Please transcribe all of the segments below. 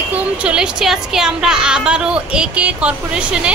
আলাইকুম। চলে এসেছি আজকে আমরা আবারও একে কর্পোরেশনে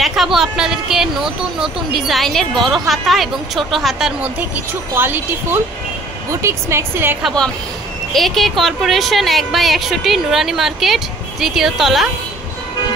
দেখাবো আপনাদেরকে নতুন নতুন ডিজাইনের বড় হাতা এবং ছোট হাতার মধ্যে কিছু কোয়ালিটিফুল বুটিক্স ম্যাক্সি দেখাবো। একে কর্পোরেশন 1/100 নুরানি মার্কেট, তৃতীয় তলা,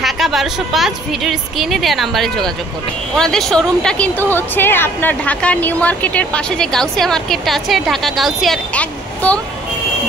ঢাকা 1205। ভিডিওর স্ক্রিনে দেওয়া নাম্বারে যোগাযোগ করবে। ওনাদের শোরুমটা কিন্তু হচ্ছে আপনার ঢাকা নিউ মার্কেটের পাশে যে গাউসিয়া মার্কেটটা আছে, ঢাকা গাউসিয়ার একদম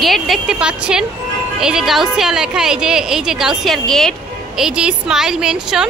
গেট দেখতে পাচ্ছেন, এই যে গাউসিয়া লেখা, এই যে গাউসিয়ার গেট, এই যে স্মাইল মেনশন,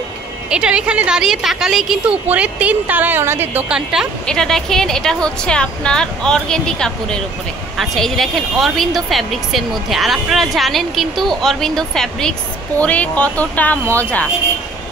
এটার এখানে দাঁড়িয়ে তাকালেই কিন্তু উপরে 3 তলায় ওনাদের দোকানটা। এটা দেখেন, এটা হচ্ছে আপনার অর্গেন্ডি কাপড়ের উপরে। আচ্ছা, এই যে দেখেন অরবিন্দ ফ্যাব্রিক্সের মধ্যে। আর আপনারা জানেন কিন্তু অরবিন্দ ফ্যাব্রিক্স পরে কতটা মজা,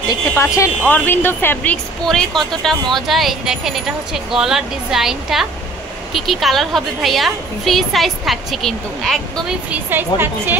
দেখতে পাচ্ছেন অরবিন্দ ফ্যাব্রিক্স পরে কতটা মজা। এই যে দেখেন, এটা হচ্ছে গলার ডিজাইনটা। কি কি কালার হবে ভাইয়া? ফ্রি সাইজ থাকছে, কিন্তু একদমই ফ্রি সাইজ থাকছে।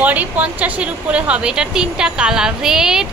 বডি 50-এর উপরে হবে। এটা 3টা কালার, রেড,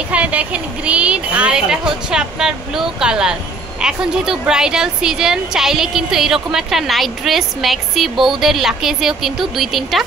এখানে দেখেন গ্রিন, আর এটা হচ্ছে আপনার ব্লু কালার। এখন যেহেতু ব্রাইডাল সিজন, চাইলে কিন্তু এইরকম একটা নাইট ড্রেস ম্যাক্সি বউদের লাকেজেও কিন্তু 2-3টা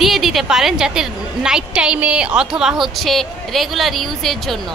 দিয়ে দিতে পারেন, যাতে নাইট টাইমে অথবা হচ্ছে রেগুলার ইউজের জন্য।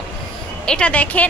এটা দেখেন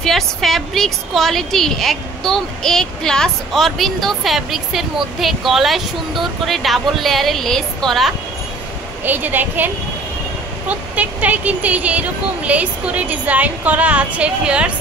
ফিয়ার্স ফ্যাব্রিক্স কোয়ালিটি একদম এ ক্লাস। অরবিন্দ ফ্যাব্রিক্সের মধ্যে গলায় সুন্দর করে ডাবল লেয়ারে লেস করা। এই যে দেখেন প্রত্যেকটাই কিন্তু এই যে এরকম লেস করে ডিজাইন করা আছে ফিয়ার্স।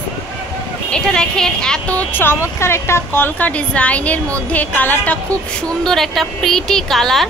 এটা দেখেন এত চমৎকার একটা কলকা ডিজাইনের মধ্যে, কালারটা খুব সুন্দর, একটা প্রিটি কালার।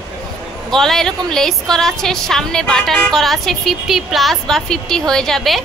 গলায় এরকম লেস করা আছে, সামনে বাটন করা আছে। 50+ বা 50 হয়ে যাবে।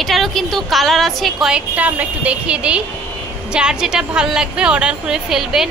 এটারও কিন্তু কালার আছে কয়েকটা, আমরা একটু দেখিয়ে দিই। যার যেটা ভালো লাগবে অর্ডার করে ফেলবেন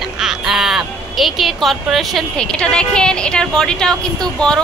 একে কর্পোরেশন থেকে। এটা দেখেন, এটার বডিটাও কিন্তু বড়,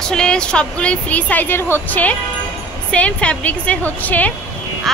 আসলে সবগুলোই ফ্রি সাইজের হচ্ছে, সেম ফ্যাব্রিক্সে হচ্ছে।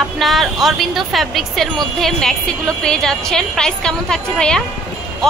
আপনার অরবিন্দ ফ্যাব্রিক্সের মধ্যে ম্যাক্সিগুলো পেয়ে যাচ্ছেন। প্রাইস কেমন থাকছে ভাইয়া?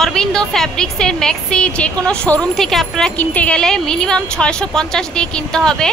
অরবিন্দ ফ্যাব্রিক্সের ম্যাক্সি যে কোনো শোরুম থেকে আপনারা কিনতে গেলে মিনিমাম 650 দিয়ে কিনতে হবে।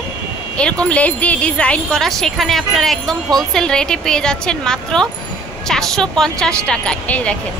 এরকম লেস দিয়ে ডিজাইন করা, সেখানে আপনারা একদম হোলসেল রেটে পেয়ে যাচ্ছেন মাত্র 450 টাকায়। এই দেখেন,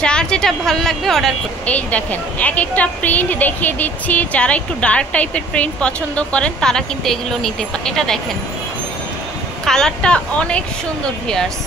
যার যেটা ভালো লাগবে অর্ডার করুন। এই দেখেন এক একটা প্রিন্ট দেখিয়ে দিচ্ছি, যারা একটু ডার্ক টাইপের প্রিন্ট পছন্দ করেন তারা কিন্তু এগুলো নিতে পারে। এটা দেখেন কালারটা অনেক সুন্দর ভিউয়ার্স,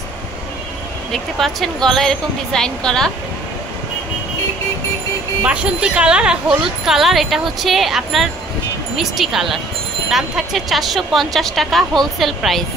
দেখতে পাচ্ছেন গলায় এরকম ডিজাইন করা, বাসন্তী কালার আর হলুদ কালার। এটা হচ্ছে আপনার মিষ্টি কালার। দাম থাকছে 450 টাকা হোলসেল প্রাইস।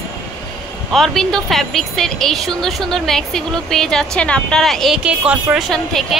অরবিন্দ ফ্যাব্রিক্সের এই সুন্দর সুন্দর ম্যাক্সিগুলো পেয়ে যাচ্ছেন আপনারা একে কর্পোরেশন থেকে।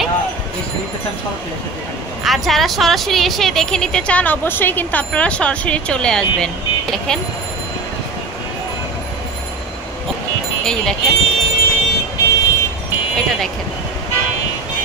আর যারা সরাসরি এসে দেখে নিতে চান অবশ্যই কিন্তু আপনারা সরাসরি চলে আসবেন। দেখেন এই যে দেখেন, এটা দেখেন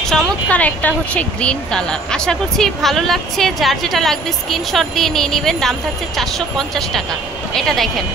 চমৎকার একটা হচ্ছে গ্রিন কালার। আশা করছি ভালো লাগছে। যার যেটা লাগবে স্ক্রিনশট দিয়ে নিয়ে নেবেন। দাম থাকছে 450 টাকা। এটা দেখেন,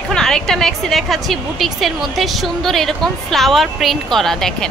এখন আরেকটা ম্যাক্সি দেখাচ্ছি বুটিক্সের মধ্যে, সুন্দর এরকম ফ্লাওয়ার প্রিন্ট করা। দেখেন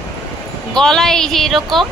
গলায় এই যে এরকম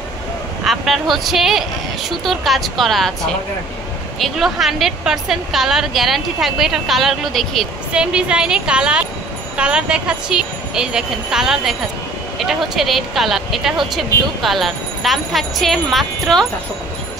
আপনার হচ্ছে সুতোর কাজ করা আছে। এগুলো 100% কালার গ্যারান্টি থাকবে। এটার কালারগুলো দেখিয়ে, সেম ডিজাইনে কালার দেখাচ্ছি। এই দেখেন কালার দেখাচ্ছি, এটা হচ্ছে রেড কালার, এটা হচ্ছে ব্লু কালার। দাম থাকছে মাত্র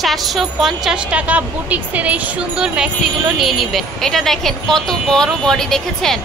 450 টাকা। বুটিক্সের এই সুন্দর ম্যাক্সিগুলো নিয়ে নেবেন। এটা দেখেন কত বড় বডি, দেখেছেন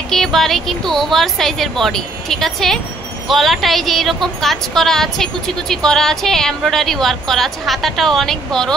একেবারে কিন্তু ওভার সাইজের বডি, ঠিক আছে। গলাটাই যে এরকম কাজ করা আছে, কুচি কুচি করা আছে, এমব্রয়ডারি ওয়ার্ক করা আছে। হাতাটাও অনেক বড়।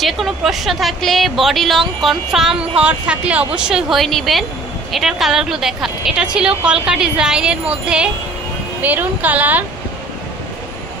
যে কোনো প্রশ্ন থাকলে, বডি লং কনফার্ম হওয়ার থাকলে অবশ্যই হয়ে নেবেন। এটার কালারগুলো দেখা, এটা ছিল কলকা ডিজাইনের মধ্যে, মেরুন কালার,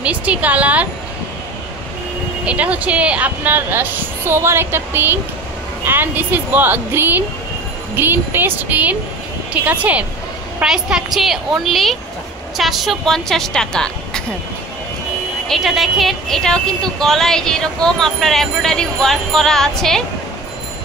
মিষ্টি কালার, এটা হচ্ছে আপনার সোবার একটা pink, and this is green paste green, ঠিক আছে। প্রাইস থাকছে অনলি 450 টাকা। এটা দেখেন, এটাও কিন্তু গলায় যে এরকম আপনার এমব্রয়ডারি ওয়ার্ক করা আছে,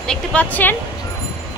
দেখতে পাচ্ছেন।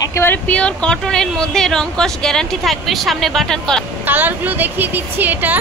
একেবারে পিওর কটনের মধ্যে, রংকশ গ্যারান্টি থাকবে, সামনে বাটন করা। কালারগুলো দেখিয়ে দিচ্ছি। এটা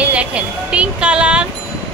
এই দেখেন pink colour,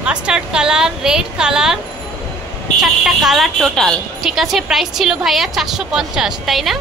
mustard colour, red colour, 4টা কালার টোটাল, ঠিক আছে। প্রাইস ছিল ভাইয়া 450, তাই না?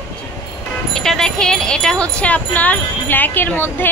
এটা দেখেন, এটা হচ্ছে আপনার ব্ল্যাকের মধ্যে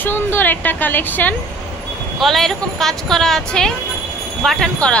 সুন্দর একটা কালেকশন। গলায় এরকম কাজ করা আছে, বাটন করা।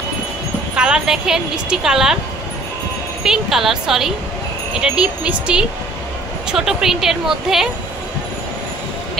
কালার দেখেন, মিষ্টি কালার, পিঙ্ক কালার, সরি এটা ডিপ মিষ্টি, ছোট প্রিন্টের মধ্যে।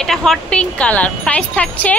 এটা হট পিঙ্ক কালার। প্রাইস থাকছে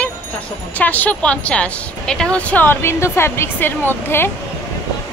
450। এটা হচ্ছে অরবিন্দু ফ্যাব্রিক্সের মধ্যে,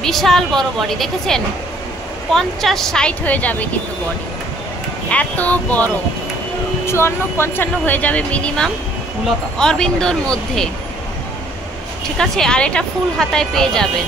বিশাল বড় বডি, দেখেছেন 50-60 হয়ে যাবে কিন্তু বডি এত বড়, 54-55 হয়ে যাবে মিনিমাম অরবিন্দুর মধ্যে, ঠিক আছে। আর এটা ফুল হাতায় পেয়ে যাবেন,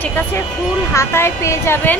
ঠিক আছে, ফুল হাতায় পেয়ে যাবেন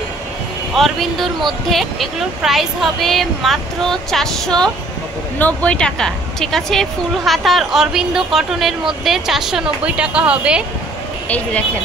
অরবিন্দুর মধ্যে। এগুলোর প্রাইস হবে মাত্র 490 টাকা, ঠিক আছে। ফুল হাতার অরবিন্দ কটনের মধ্যে 490 টাকা হবে। এই যে দেখেন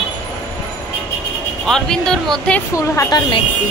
অরবিন্দুর মধ্যে ফুল হাতার ম্যাক্সি,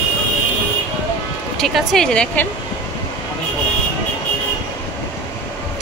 ঠিক আছে। এই যে দেখেন,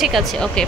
ঠিক আছে, ওকে।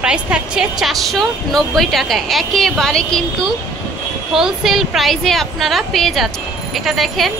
প্রাইস থাকছে 490 টাকা, একেবারে কিন্তু হোলসেল প্রাইসে আপনারা পেয়ে যাচ্ছেন। এটা দেখেন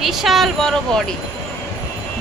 বিশাল বড় বডি,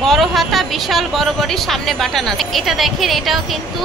বড় হাতা, বিশাল বড় বডি, সামনে বাটন আছে। এটা দেখেন, এটাও কিন্তু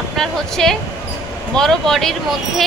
আপনার হচ্ছে বড় বডির মধ্যে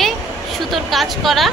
সুতোর কাজ করা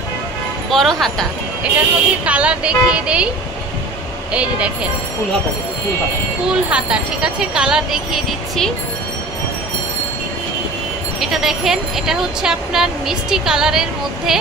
বড় হাতা। এটার মধ্যে কালার দেখিয়ে দেই, এই যে দেখেন ফুল হাতা, ঠিক আছে। কালার দেখিয়ে দিচ্ছি। এটা দেখেন, এটা হচ্ছে আপনার মিষ্টি কালারের মধ্যে,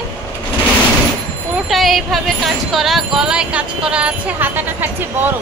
পুরোটা এইভাবে কাজ করা, গলায় কাজ করা আছে, হাতাটা থাকছে বড়।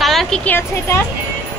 কালার কি কি আছে এটার?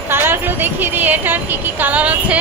কালারগুলো দেখিয়ে দিই, এটার কি কি কালার আছে।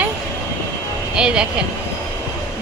এই দেখেন,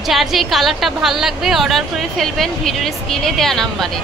যার যে কালারটা ভাল লাগবে অর্ডার করে ফেলবেন ভিডিওর স্ক্রিনে দেওয়া নাম্বারে।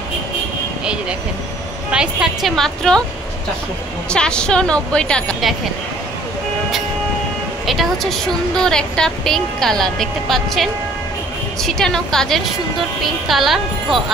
এই যে দেখেন, প্রাইস থাকছে মাত্র 490 টাকা। দেখেন এটা হচ্ছে সুন্দর একটা পিঙ্ক কালার, দেখতে পাচ্ছেন ছিটানো কাজের সুন্দর পিঙ্ক কালার,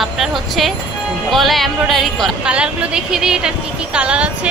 আপনার হচ্ছে গলায় এমব্রয়ডারি করা। কালারগুলো দেখিয়ে দিই, এটার কি কি কালার আছে।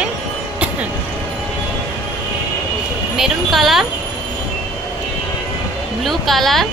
মেরুন কালার, ব্লু কালার,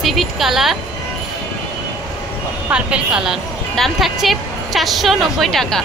সিভিট কালার, পার্পল কালার। দাম থাকছে 490 টাকা।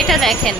এটা দেখেন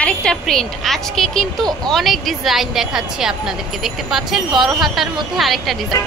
আরেকটা প্রিন্ট, আজকে কিন্তু অনেক ডিজাইন দেখাচ্ছি আপনাদেরকে, দেখতে পাচ্ছেন বড় হাতার মধ্যে আরেকটা ডিজাইন।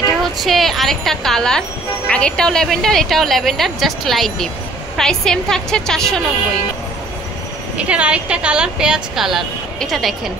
এটা হচ্ছে আরেকটা কালার, আগেরটাও ল্যাভেন্ডার, এটাও lavender, just light deep. Price same থাকছে 490। এটার আরেকটা কালার পেঁয়াজ কালার। এটা দেখেন।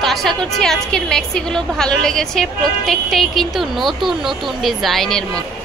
তো আশা করছি আজকের ম্যাক্সিগুলো ভালো লেগেছে, প্রত্যেকটাই কিন্তু নতুন নতুন ডিজাইনের মধ্যে,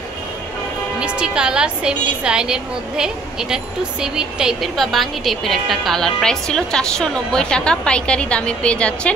মিষ্টি কালার, সেম ডিজাইনের মধ্যে। এটা একটু সিভিট টাইপের বা বাঙ্গি টাইপের একটা কালার। প্রাইস ছিল 490 টাকা, পাইকারি দামে পেয়ে যাচ্ছেন।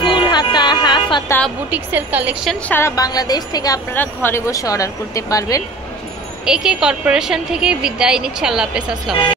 ফুল হাতা, হাফ হাতা, বুটিক্সের কালেকশন সারা বাংলাদেশ থেকে আপনারা ঘরে বসে অর্ডার করতে পারবেন। একে কর্পোরেশন থেকে বিদায় নিচ্ছে, আল্লাহ হাফেজ, আসসালামু আলাইকুম।